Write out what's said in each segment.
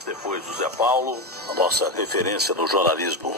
Depois do Zé Paulo, a nossa referência no jornalismo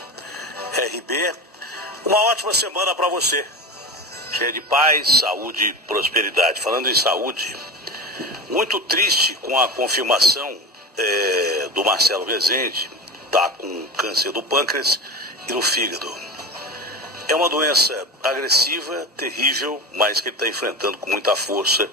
RB, uma ótima semana para você, cheia de paz, saúde e prosperidade. Falando em saúde, muito triste com a confirmação do Marcelo Rezende, está com câncer do pâncreas e do fígado. É uma doença agressiva, terrível, mas que ele está enfrentando com muita força,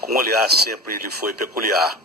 como aliás sempre ele foi peculiar.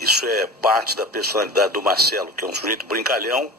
Isso é parte da personalidade do Marcelo, que é um sujeito brincalhão,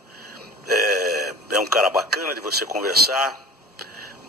é um cara bacana de você conversar.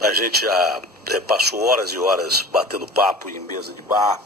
A gente já passou horas e horas batendo papo em mesa de bar,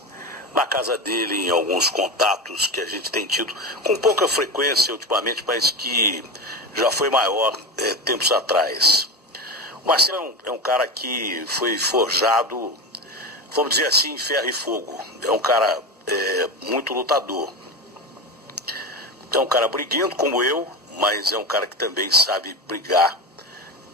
na casa dele, em alguns contatos que a gente tem tido com pouca frequência ultimamente, mas que já foi maior tempos atrás. O Marcelo é um cara que foi forjado, vamos dizer assim, em ferro e fogo. É um cara muito lutador. É um cara briguento como eu, mas é um cara que também sabe brigar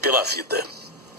pela vida.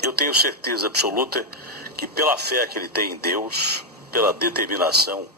Eu tenho certeza absoluta que pela fé que ele tem em Deus, pela determinação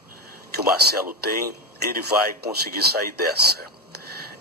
que o Marcelo tem, ele vai conseguir sair dessa.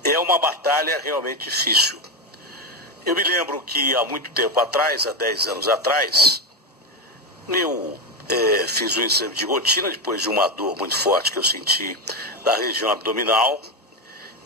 É uma batalha realmente difícil. Eu me lembro que há muito tempo atrás, há 10 anos atrás, eu fiz um exame de rotina depois de uma dor muito forte que eu senti na região abdominal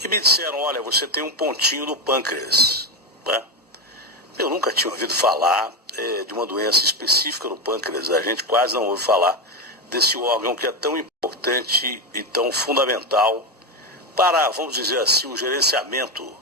e me disseram, olha, você tem um pontinho no pâncreas. Né? Eu nunca tinha ouvido falar de uma doença específica no pâncreas. A gente quase não ouve falar desse órgão que é tão importante e tão fundamental para, vamos dizer assim, o gerenciamento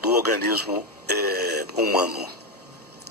do organismo humano.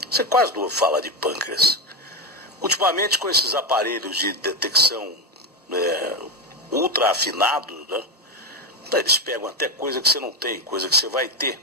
Você quase não ouve falar de pâncreas. Ultimamente, com esses aparelhos de detecção ultra afinados, né, eles pegam até coisa que você não tem, coisa que você vai ter.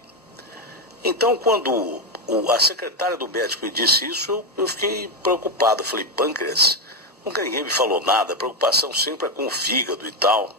Então, quando a secretária do médico me disse isso, eu fiquei preocupado. Eu falei, pâncreas? Nunca ninguém me falou nada. A preocupação sempre é com o fígado e tal.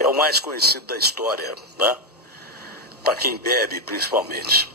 É o mais conhecido da história, né? Para quem bebe, principalmente.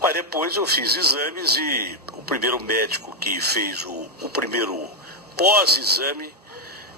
Mas depois eu fiz exames e o primeiro médico que fez o primeiro pós-exame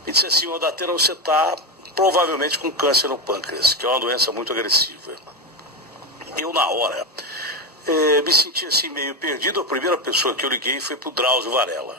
me disse assim, ô Datena, você está provavelmente com câncer no pâncreas, que é uma doença muito agressiva. Eu, na hora, me senti assim meio perdido. A primeira pessoa que eu liguei foi pro Drauzio Varela.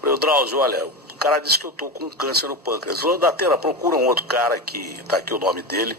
Falei, Drauzio, olha, o cara disse que eu estou com câncer no pâncreas. Falei, Datena, procura um outro cara que está aqui o nome dele.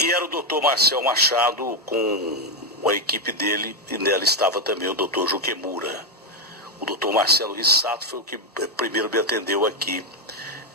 E era o doutor Marcel Machado com a equipe dele, e nela estava também o doutor Juquemura. O doutor Marcelo Rissato foi o que primeiro me atendeu aqui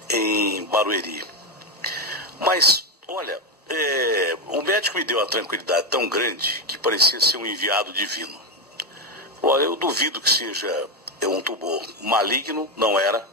em Barueri. Mas, olha, o médico me deu uma tranquilidade tão grande que parecia ser um enviado divino. Olha, eu duvido que seja um tumor maligno, não era.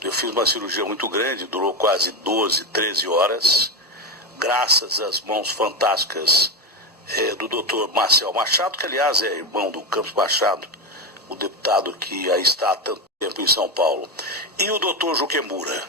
Eu fiz uma cirurgia muito grande, durou quase 12, 13 horas, graças às mãos fantásticas do doutor Marcel Machado, que aliás é irmão do Campos Machado, o deputado que aí está há tanto tempo em São Paulo, e o doutor Juquemura,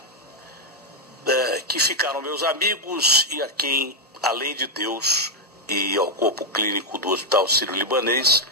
que ficaram meus amigos e a quem, além de Deus e ao corpo clínico do Hospital Sírio-Libanês,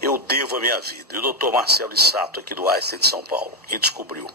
eu devo a minha vida. E o doutor Marcelo Rissato, aqui do Einstein de São Paulo, que descobriu.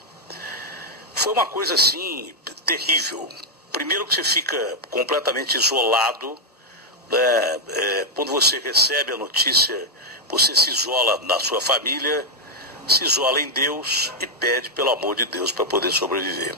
Foi uma coisa assim terrível. Primeiro que você fica completamente isolado. Quando você recebe a notícia, você se isola na sua família, se isola em Deus e pede pelo amor de Deus para poder sobreviver.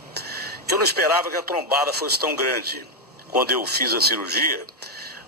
Eu não esperava que a trombada fosse tão grande. Quando eu fiz a cirurgia,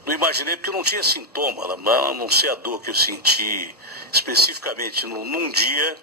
não imaginei, porque eu não tinha sintoma, a não ser a dor que eu senti especificamente num dia,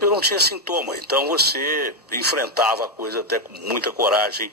eu não tinha sintoma. Então você enfrentava a coisa até com muita coragem,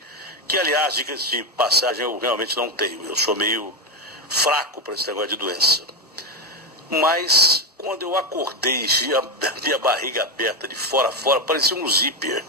que aliás, dicas de passagem, eu realmente não tenho. Eu sou meio fraco para esse negócio de doença. Mas quando eu acordei e vi a minha barriga aberta de fora a fora, parecia um zíper.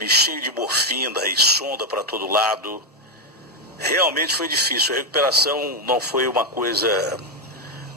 E cheio de morfina e sonda para todo lado. Realmente foi difícil. A recuperação não foi uma coisa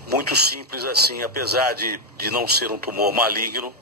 muito simples assim, apesar de não ser um tumor maligno,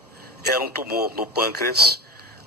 era um tumor no pâncreas.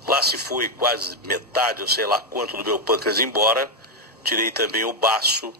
Lá se foi quase metade, ou sei lá quanto, do meu pâncreas embora. Tirei também o baço.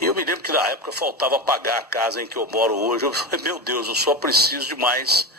E eu me lembro que na época faltava pagar a casa em que eu moro hoje. Eu falei, meu Deus, eu só preciso de mais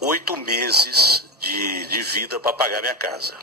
8 meses de vida para pagar minha casa.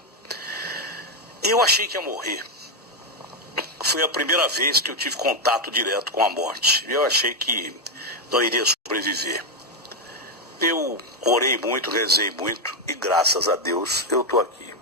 Eu achei que ia morrer. Foi a primeira vez que eu tive contato direto com a morte. Eu achei que não iria sobreviver. Eu orei muito, rezei muito e graças a Deus eu estou aqui.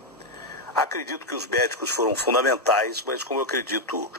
Acredito que os médicos foram fundamentais, mas como eu acredito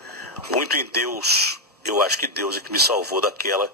muito em Deus, eu acho que Deus é que me salvou daquela.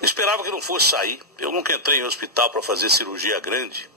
Eu esperava que não fosse sair. Eu nunca entrei em hospital para fazer cirurgia grande.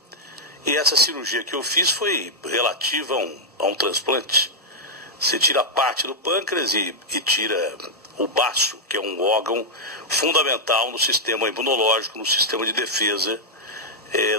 E essa cirurgia que eu fiz foi relativa a um transplante. Você tira parte do pâncreas e tira o baço, que é um órgão fundamental no sistema imunológico, no sistema de defesa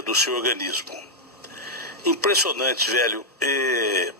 do seu organismo. Impressionante, velho.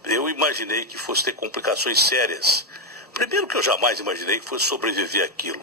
Eu imaginei que fosse ter complicações sérias. Primeiro que eu jamais imaginei que fosse sobreviver àquilo.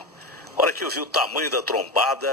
A hora que eu vi o tamanho da trombada,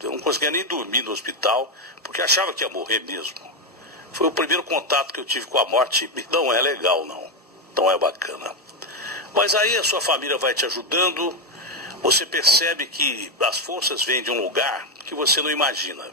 eu não conseguia nem dormir no hospital, porque achava que ia morrer mesmo. Foi o primeiro contato que eu tive com a morte e não é legal, não. Não é bacana. Mas aí a sua família vai te ajudando, você percebe que as forças vêm de um lugar que você não imagina.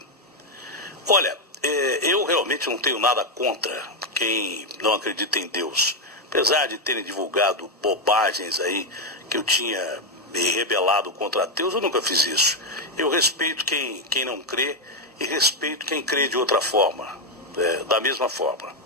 Olha, eu realmente não tenho nada contra quem não acredita em Deus. Apesar de terem divulgado bobagens aí, que eu tinha me rebelado contra Deus, eu nunca fiz isso. Eu respeito quem não crê e respeito quem crê de outra forma, da mesma forma.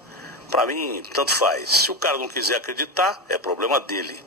Para mim, tanto faz. Se o cara não quiser acreditar, é problema dele.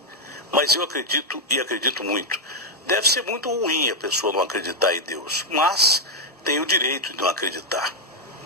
Mas eu acredito e acredito muito. Deve ser muito ruim a pessoa não acreditar em Deus, mas tem o direito de não acreditar.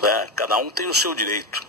Né? Cada um tem o seu direito.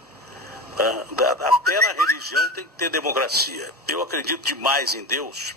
Até na religião tem que ter democracia. Eu acredito demais em Deus.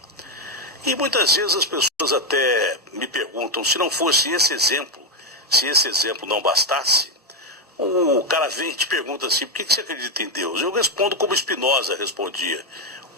E muitas vezes as pessoas até me perguntam se não fosse esse exemplo, se esse exemplo não bastasse. O cara vem e te pergunta assim, por que você acredita em Deus? Eu respondo como Spinoza respondia,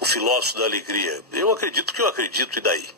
o filósofo da alegria. Eu acredito que eu acredito, e daí?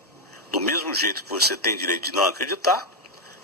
Do mesmo jeito que você tem direito de não acreditar,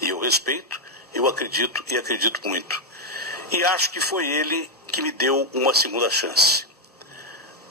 e eu respeito, eu acredito e acredito muito. E acho que foi ele que me deu uma segunda chance.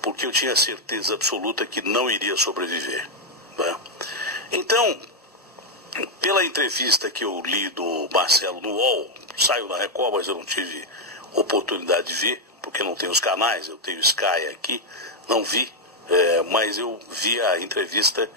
Porque eu tinha certeza absoluta que não iria sobreviver. Né? Então, pela entrevista que eu li do Marcelo no UOL, saiu na Record, mas eu não tive oportunidade de ver, porque não tenho os canais, eu tenho Sky aqui, não vi, mas eu vi a entrevista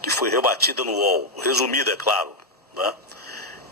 que foi rebatida no UOL, resumida, é claro, né?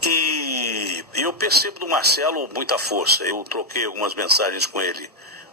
E eu percebo do Marcelo muita força. Eu troquei algumas mensagens com ele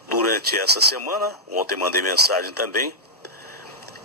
durante essa semana, ontem mandei mensagem também,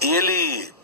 e ele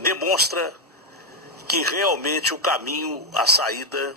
demonstra que realmente o caminho, a saída,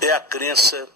é a crença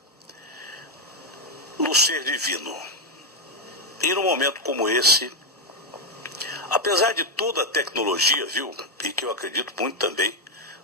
no ser divino. E num momento como esse, apesar de toda a tecnologia, viu, e que eu acredito muito também,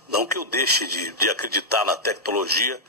não que eu deixe de acreditar na tecnologia,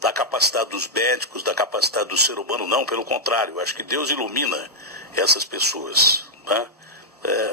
da capacidade dos médicos, da capacidade do ser humano, não, pelo contrário, eu acho que Deus ilumina essas pessoas, né?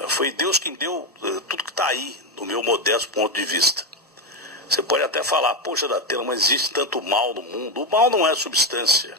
Foi Deus quem deu tudo que está aí, do meu modesto ponto de vista. Você pode até falar, poxa, Datena, mas existe tanto mal no mundo. O mal não é substância.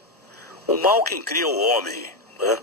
O mal quem cria é o homem. Né?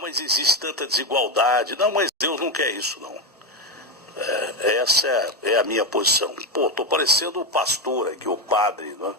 Mas existe tanta desigualdade. Não, mas Deus não quer isso, não. Essa é a minha posição. Estou parecendo o pastor aqui, o padre, né?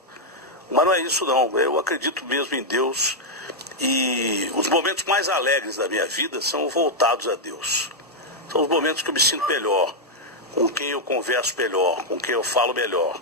Mas não é isso, não. Eu acredito mesmo em Deus. E os momentos mais alegres da minha vida são voltados a Deus. São os momentos que eu me sinto melhor, com quem eu converso melhor, com quem eu falo melhor.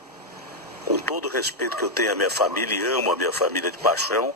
Com todo o respeito que eu tenho à minha família, e amo a minha família de paixão,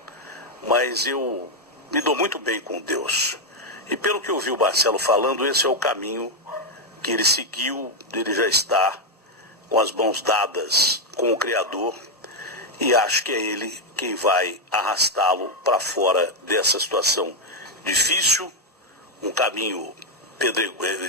mas eu me dou muito bem com Deus. E pelo que eu vi o Marcelo falando, esse é o caminho que ele seguiu, ele já está com as mãos dadas com o Criador, e acho que é ele quem vai arrastá-lo para fora dessa situação difícil, um caminho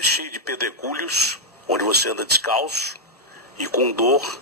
cheio de pedregulhos, onde você anda descalço e com dor,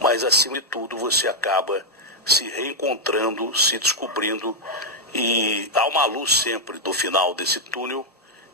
mas acima de tudo você acaba se reencontrando, se descobrindo, e há uma luz sempre no final desse túnel,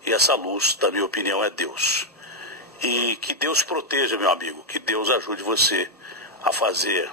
e essa luz, na minha opinião, é Deus. E que Deus proteja, meu amigo, que Deus ajude você a fazer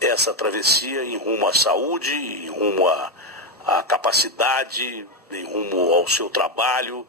essa travessia em rumo à saúde, em rumo à capacidade, em rumo ao seu trabalho,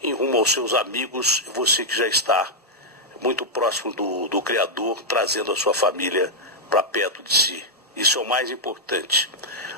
em rumo aos seus amigos, você que já está muito próximo do Criador, trazendo a sua família para perto de si. Isso é o mais importante.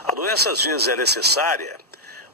A doença às vezes é necessária,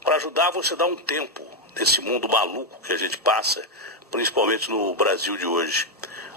para ajudar você a dar um tempo nesse mundo maluco que a gente passa, principalmente no Brasil de hoje.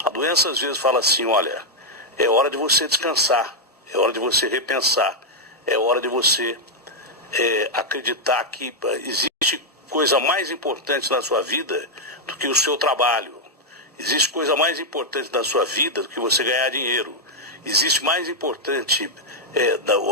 A doença às vezes fala assim, olha, é hora de você descansar, é hora de você repensar, é hora de você acreditar que existe coisa mais importante na sua vida do que o seu trabalho. Existe coisa mais importante na sua vida do que você ganhar dinheiro. Existe mais importante,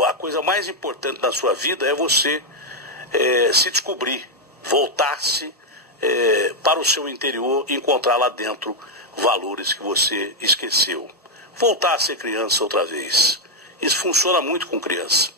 a coisa mais importante na sua vida é você se descobrir, voltar-se para o seu interior e encontrar lá dentro valores que você esqueceu. Voltar a ser criança outra vez. Isso funciona muito com criança.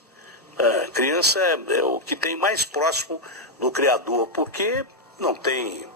Criança é o que tem mais próximo do Criador, porque não tem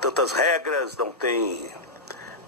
tantas regras, não tem,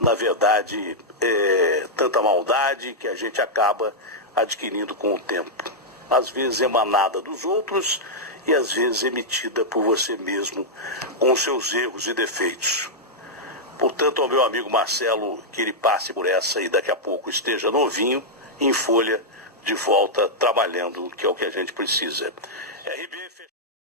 na verdade, tanta maldade que a gente acaba adquirindo com o tempo. Às vezes emanada dos outros e às vezes emitida por você mesmo com os seus erros e defeitos. Portanto, ao meu amigo Marcelo, que ele passe por essa e daqui a pouco esteja novinho, em folha, de volta, trabalhando, que é o que a gente precisa. RB